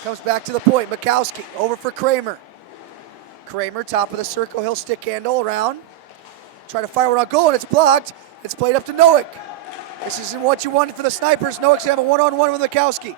Comes back to the point. Mikowski over for Kramer. Kramer, top of the circle. He'll stick handle around. Try to fire one on goal, and it's blocked. It's played up to Nowick. This isn't what you wanted for the snipers. Nowick's gonna have a one-on-one with Mikowski.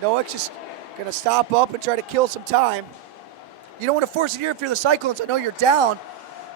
Nowick's just gonna stop up and try to kill some time. You don't want to force it here if you're the Cyclones. I know you're down,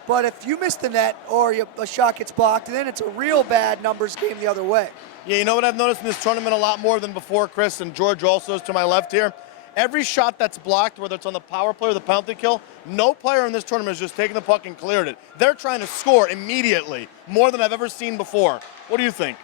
but if you miss the net or a shot gets blocked, then it's a real bad numbers game the other way. Yeah, you know what I've noticed in this tournament a lot more than before, Chris, and George also is to my left here? Every shot that's blocked, whether it's on the power play or the penalty kill, no player in this tournament has just taken the puck and cleared it. They're trying to score immediately, more than I've ever seen before. What do you think?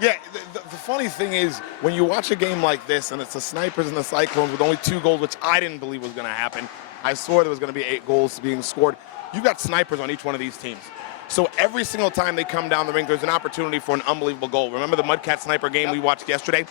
Yeah, the funny thing is, when you watch a game like this, and it's the Snipers and the Cyclones with only 2 goals, which I didn't believe was going to happen. I swore there was going to be 8 goals being scored. You've got snipers on each one of these teams. So every single time they come down the rink, there's an opportunity for an unbelievable goal. Remember the Mudcat sniper game we watched yesterday?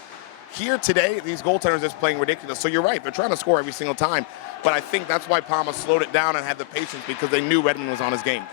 Here today, these goaltenders are just playing ridiculous. So you're right, they're trying to score every single time. But I think that's why Pama slowed it down and had the patience, because they knew Redmond was on his game.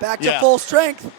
Back to full strength.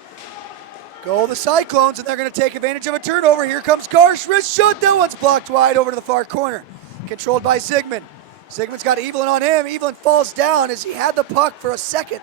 Go the Cyclones, and they're going to take advantage of a turnover. Here comes Garsh, wrist shot. That one's blocked wide over to the far corner. Controlled by Zygmunt. Zygmunt's got Evelyn on him. Evelyn falls down as he had the puck for a second.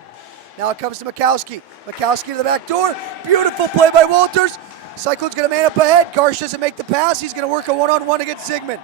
Now it comes to Mikowski. Mikowski to the back door. Beautiful play by Walters. Cyclone's going to man up ahead. Garsh doesn't make the pass. He's going to work a one-on-one against Zygmunt.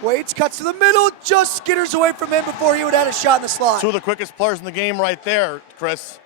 Waits, cuts to the middle, just skitters away from him before he would have had a shot in the slot. 2 of the quickest players in the game right there, Chris.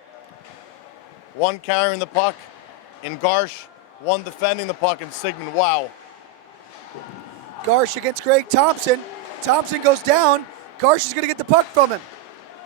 1 carrying the puck in Garsh, 1 defending the puck in Zygmunt. Wow. Garsh against Greg Thompson. Thompson goes down. Garsh is going to get the puck from him.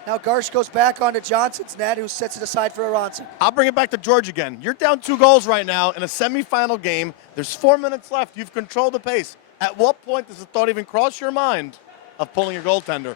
Now Garsh goes back onto Johnson's net, who sets it aside for Aronson. I'll bring it back to George again. You're down 2 goals right now in a semifinal game. There's 4 minutes left. You've controlled the pace. At what point does the thought even cross your mind of pulling your goaltender?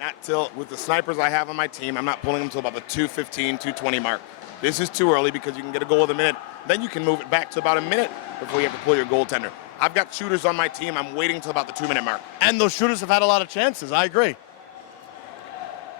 Not till, with the snipers I have on my team, I'm not pulling them until about the 2:15, 2:20 mark. This is too early because you can get a goal in a minute. Then you can move it back to about a minute before you have to pull your goaltender. I've got shooters on my team. I'm waiting until about the 2-minute mark. And those shooters have had a lot of chances. I agree.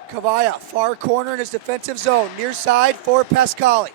Kavaya, far corner in his defensive zone. Near side for Pascali.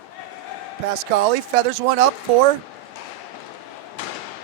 Pascali feathers one up for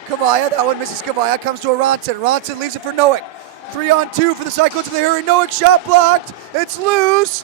Kavaya. That one misses Kavaya. Comes to Aronson. Aronson leaves it for Nowick. 3-on-2 for the Cyclones if they hurry. Nowick shot blocked. It's loose.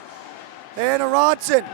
And Aronson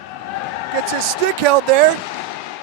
gets his stick held there.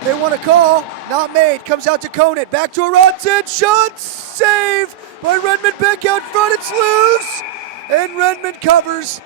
They want a call. Not made. Comes out to Conant. Back to Aronson. Shot save by Redmond. Back out front. It's loose. And Redmond covers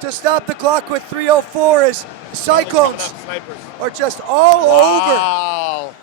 to stop the clock with 3:04 as the Cyclones are just all over.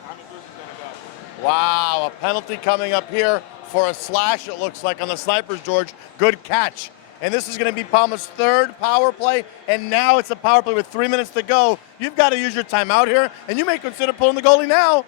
Wow, a penalty coming up here for a slash, it looks like, on the snipers, George. Good catch. And this is going to be Palma's 3rd power play, and now it's a power play with 3 minutes to go. You've got to use your timeout here, and you may consider pulling the goalie now.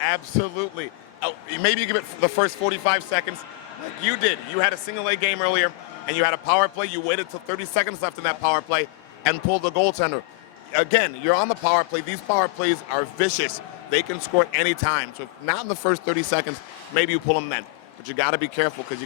Absolutely. Maybe you give it the first 45 seconds like you did. You had a single A game earlier, and you had a power play. You waited till 30 seconds left in that power play and pulled the goaltender. Again, you're on the power play. These power plays are vicious. They can score at any time. So if not in the first 30 seconds, maybe you pull them then. But you got to be careful because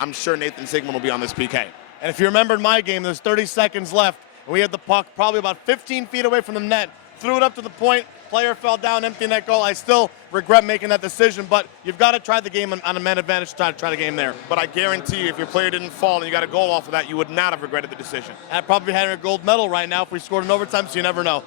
I'm sure Nathan Zygmunt will be on this PK. And if you remember in my game, there's 30 seconds left. And we had the puck probably about 15 feet away from the net. Threw it up to the point. Player fell down, empty net goal. I still regret making that decision, but you've got to try the game on a man advantage to try the game there. But I guarantee you, if your player didn't fall and you got a goal off of that, you would not have regretted the decision. I'd probably be having a gold medal right now if we scored in overtime, so you never know.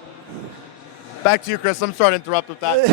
Back to you, Chris. I'm sorry to interrupt with that.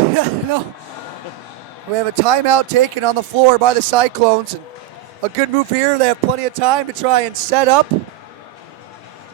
No. We have a timeout taken on the floor by the Cyclones. And a good move here. They have plenty of time to try and set up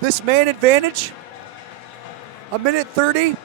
this man advantage. 1:30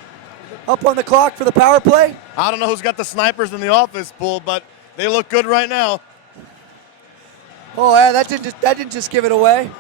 up on the clock for the power play. I don't know who's got the snipers in the office, Bull, but they look good right now. Oh, yeah, that didn't just give it away.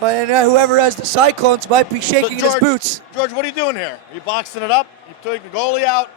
But whoever has the Cyclones might be shaking George, his boots. George, what are you doing here? Are you boxing it up? You took the goalie out.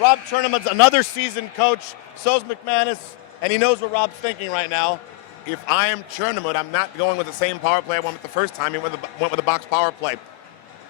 Rob Cherneman's another seasoned coach. So's McManus, and he knows what Rob's thinking right now. If I am Cherneman, I'm not going with the same power play I went with the first time. He went with the box power play.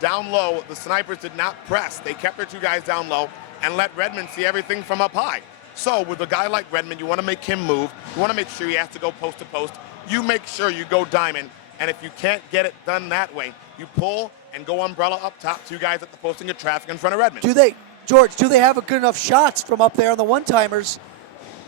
Down low, the snipers did not press. They kept their 2 guys down low and let Redmond see everything from up high. So with a guy like Redmond, you want to make him move. You want to make sure he has to go post to post. You make sure you go diamond And if you can't get it done that way, you pull and go umbrella up top, 2 guys at the post and get traffic in front of Redmond. George, do they have a good enough shots from up there on the one-timers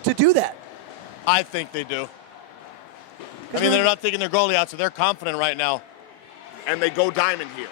to do that? I think they do. I mean, they're not taking their goalie out, so they're confident right now. And they go diamond here.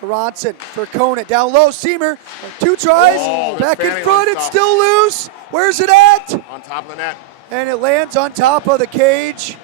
Ronson for Conant, down low, Seamer, 2 tries, back in front, it's still loose. Where's it at? On top of the net. And it lands on top of the cage.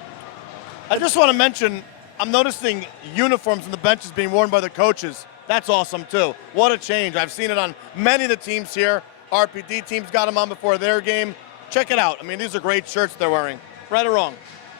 I just want to mention, I'm noticing uniforms on the benches being worn by the coaches. That's awesome, too. What a change. I've seen it on many of the teams here. RPD teams got them on before their game. Check it out. I mean, these are great shirts they're wearing. Right or wrong?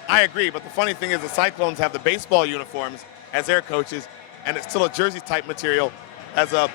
I agree, but the funny thing is the Cyclones have the baseball uniforms as their coaches, and it's still a jersey-type material as a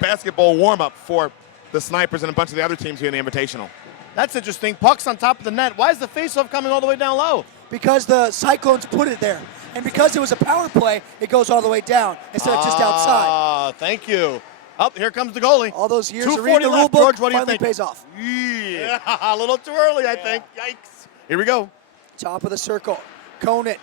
basketball warm-up for the Snipers and a bunch of the other teams here in the Invitational. That's interesting. Puck's on top of the net. Why is the faceoff coming all the way down low? Because the Cyclones put it there. And because it was a power play, it goes all the way down instead of just outside. Ah, thank you. Up, here comes the goalie. All those years of 2:40 reading the rule left. book George, what do you finally think? pays off. Yeah, a little too early, I think. Yikes. Here we go. Top of the circle. Conant,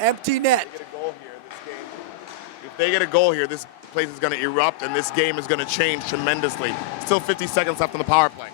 empty net. If they get a goal here, this game, if they get a goal here, this place is going to erupt, and this game is going to change tremendously. Still 50 seconds left on the power play.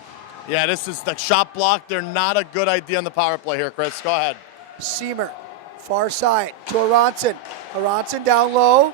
Yeah, this is the shot block. They're not a good idea on the power play here, Chris. Go ahead. Seamer, far side to Aronson. Aronson down low.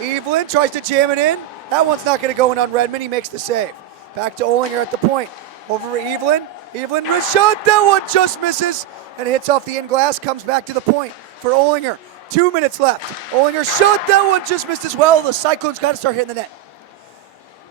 Evelyn tries to jam it in. That one's not going to go in on Redmond. He makes the save. Back to Olinger at the point. Over to Evelyn. Evelyn wrist shot. That one just misses. And hits off the end glass. Comes back to the point for Olinger. 2 minutes left. Olinger shot. That one just missed as well. The Cyclones got to start hitting the net.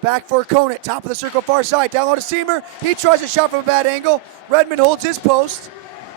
Back for Conant. Top of the circle, far side. Down low to Seamer. He tries a shot from a bad angle. Redmond holds his post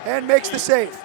and makes the save.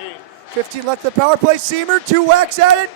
15 left of the power play. Seamer, 2 whacks at it.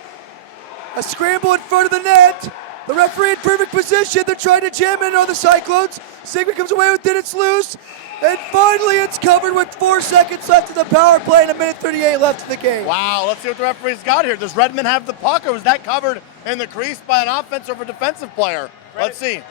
A scramble in front of the net. The referee in perfect position. They're trying to jam in on the Cyclones. Sigmund comes away with it. It's loose. And finally, it's covered with 4 seconds left of the power play and 1:38 left in the game. Wow, let's see what the referee's got here. Does Redmond have the puck, or was that covered in the crease by an offensive or defensive player? Let's see.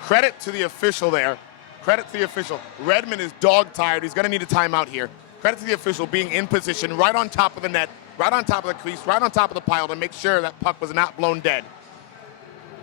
Credit to the official there. Credit to the official. Redmond is dog-tired. He's going to need a timeout here. Credit to the official being in position right on top of the net, right on top of the crease, right on top of the pile to make sure that puck was not blown dead.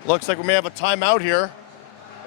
Looks like we may have a timeout here.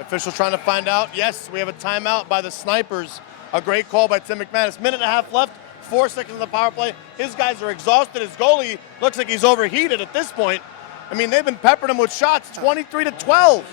Official trying to find out. Yes, we have a timeout by the Snipers. A great call by Tim McManus. 1.5 left, 4 seconds on the power play. His guys are exhausted. His goalie looks like he's overheated at this point. I mean, they've been peppering him with shots, 23-12.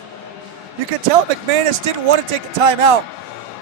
You could tell McManus didn't want to take the timeout,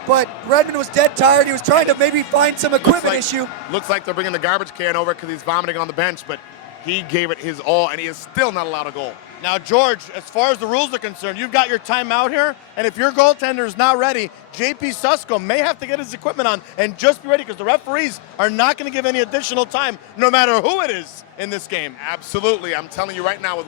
but Redmond was dead tired. He was trying to maybe find some equipment issue. Looks like they're bringing the garbage can over because he's vomiting on the bench, but he gave it his all, and he is still not allowed a goal. Now, George, as far as the rules are concerned, you've got your timeout here, and if your goaltender is not ready, JP Susko may have to get his equipment on and just be ready because the referees are not going to give any additional time, no matter who it is in this game. Absolutely. I'm telling you right now, with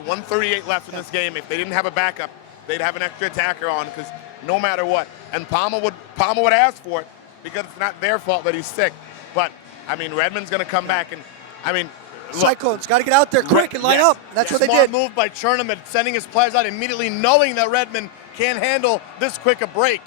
1:38 left in this game, if they didn't have a backup, they'd have an extra attacker on because no matter what. And Pama would ask for it because it's not their fault that he's sick. But, I mean, Redmond's going to come back and, I mean, look, Cyclones got to get out there quick and line up. That's what they Smart did. move by Chernam, sending his players out immediately, knowing that Redmond can't handle this quick a break.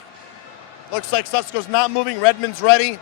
Looks like Susko's not moving. Redmond's ready.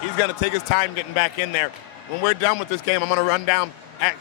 he's going to take his time getting back in there. When we're done with this game, I'm going to run down.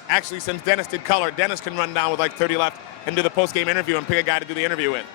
Actually, since Dennis did color, Dennis can run down with like 30 left and do the post-game interview and pick a guy to do the interview with.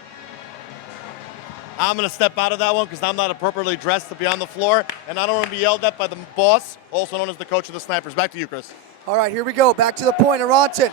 I'm going to step out of that one because I'm not appropriately dressed to be on the floor, and I don't want to be yelled at by the boss, also known as the coach of the Snipers. Back to you, Chris. All right, here we go. Back to the point. Aronson.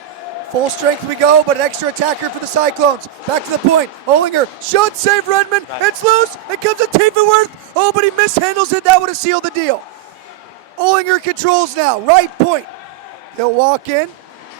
Full strength we go, but an extra attacker for the Cyclones. Back to the point. Olinger. Shot save Redmond. It's loose. It comes to Tiefenworth. Oh, but he mishandles it. That would have sealed the deal. Olinger controls now. Right point. He'll walk in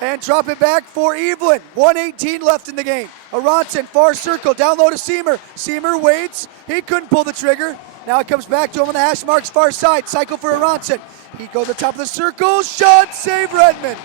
and drop it back for Evelyn. 1:18 left in the game. Aronson, far circle, down low to Seamer. Seamer waits. He couldn't pull the trigger. Now it comes back to him on the hash marks, far side. Cycle for Aronson. He goes to the top of the circle. Shot, save Redmond.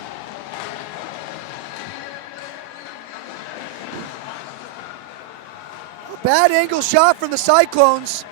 A bad angle shot from the Cyclones.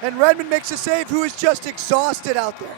And Redmond makes a save, who is just exhausted out there.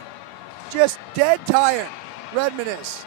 Just dead tired. Redmond is.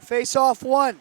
Face-off won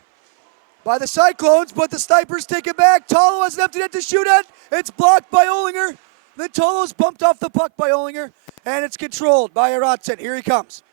by the Cyclones, but the Snipers take it back. Talo has an empty net to shoot at. It's blocked by Olinger. Then Tolo's bumped off the puck by Olinger, and it's controlled by Aratsen. Here he comes.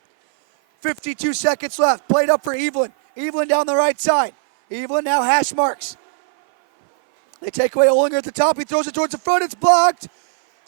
52 seconds left. Played up for Evelyn. Evelyn down the right side. Evelyn now hash marks. They take away Olinger at the top. He throws it towards the front. It's blocked.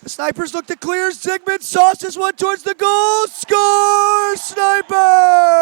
The Snipers look to clear. Zygmunt sauces one towards the goal. Score! Snipers!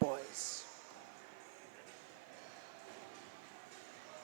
Boys.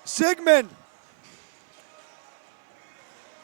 Zygmunt.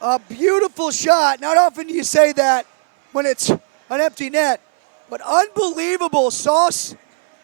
A beautiful shot. Not often do you say that when it's an empty net, but unbelievable sauce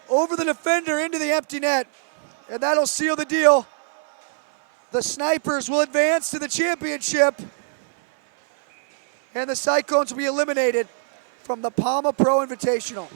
over the defender into the empty net, and that'll seal the deal. The Snipers will advance to the championship, and the Cyclones will be eliminated from the Pama Pro Invitational.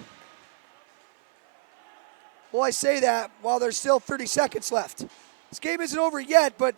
Well, I say that while there's still 30 seconds left. This game isn't over yet, but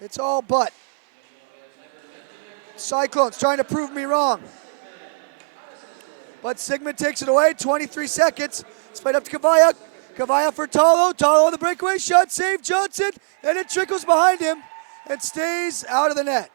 it's all but. Cyclones trying to prove me wrong. But Zygmunt takes it away, 23 seconds. It's played up to Kavaya. Kavaya for Tolo. Tolo on the breakaway shot, save Johnson, and it trickles behind him and stays out of the net.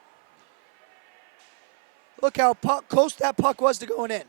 Look how close that puck was to going in.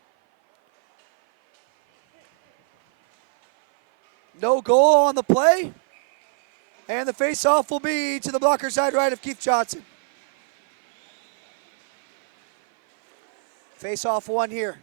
No goal on the play. And the face-off will be to the blocker side right of Keith Johnson. Face-off one here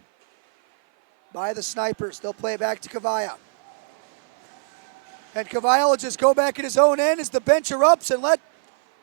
by the Snipers. They'll play it back to Kavaya. And Kavaya will just go back in his own end as the bench erupts and let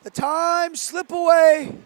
the time slip away.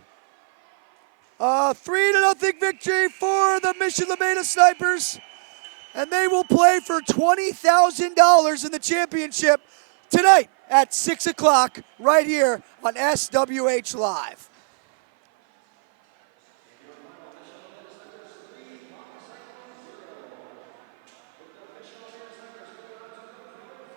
3-0 victory for the Mission Labeda Snipers. And they will play for $20,000 in the championship tonight at 6 o'clock right here on SWH Live.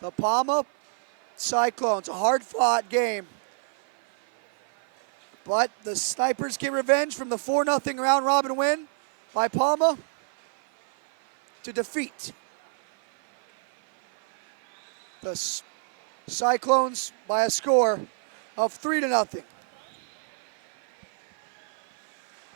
The Pama Cyclones, a hard-fought game. But the Snipers get revenge from the 4-0 round-robin win by Pama to defeat the Cyclones by a score of 3-0.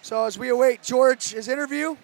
So as we await George's interview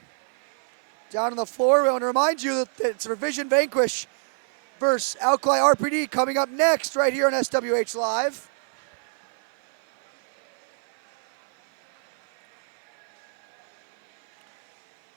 down on the floor, we want to remind you that it's Revision Vanquish versus Alkali RPD coming up next right here on SWH Live.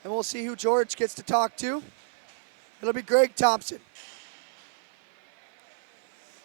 And we'll see who George gets to talk to. It'll be Greg Thompson.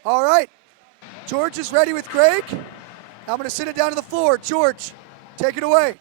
All right, George is ready with Greg. I'm gonna send it down to the floor. George, take it away.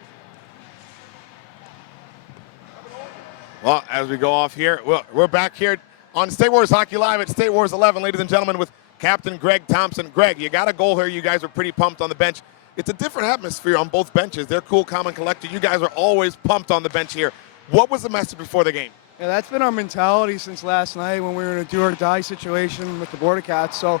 Well, as we go off here, we're back here on State Wars Hockey Live at State Wars 11, ladies and gentlemen, with Captain Greg Thompson. Greg, you got a goal here. You guys are pretty pumped on the bench. It's a different atmosphere on both benches. They're cool, calm, and collected. You guys are always pumped on the bench here. What was the message before the game? Yeah, that's been our mentality since last night when we were in a do-or-die situation with the Border Cats. So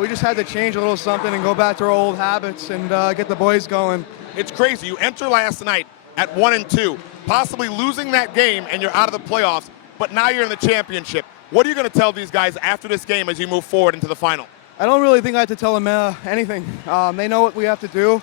we just had to change a little something and go back to our old habits and get the boys going. It's crazy. You enter last night at 1-2, possibly losing that game, and you're out of the playoffs, but now you're in the championship. What are you going to tell these guys after this game as you move forward into the final? I don't really think I have to tell them anything. They know what we have to do.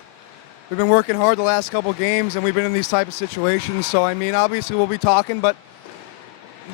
We've been working hard the last couple games, and we've been in these type of situations. So, I mean, obviously we'll be talking, but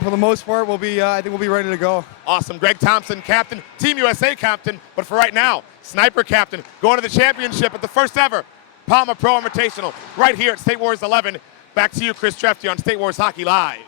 for the most part, I think we'll be ready to go. Awesome. Greg Thompson, captain, Team USA captain, but for right now, Sniper captain, going to the championship at the first ever Pama Pro Invitational right here at State Wars 11. Back to you, Chris Trefty, on State Wars Hockey Live.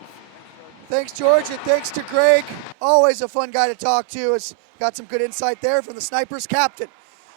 Thanks, George, and thanks to Greg. Always a fun guy to talk to. Has got some good insight there from the Snipers captain.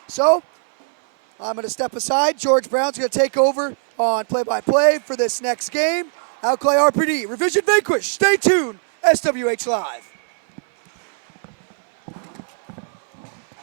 So I'm going to step aside. George Brown's going to take over on play-by-play for this next game. Alkali RPD, Revision Vanquish. Stay tuned, SWH Live.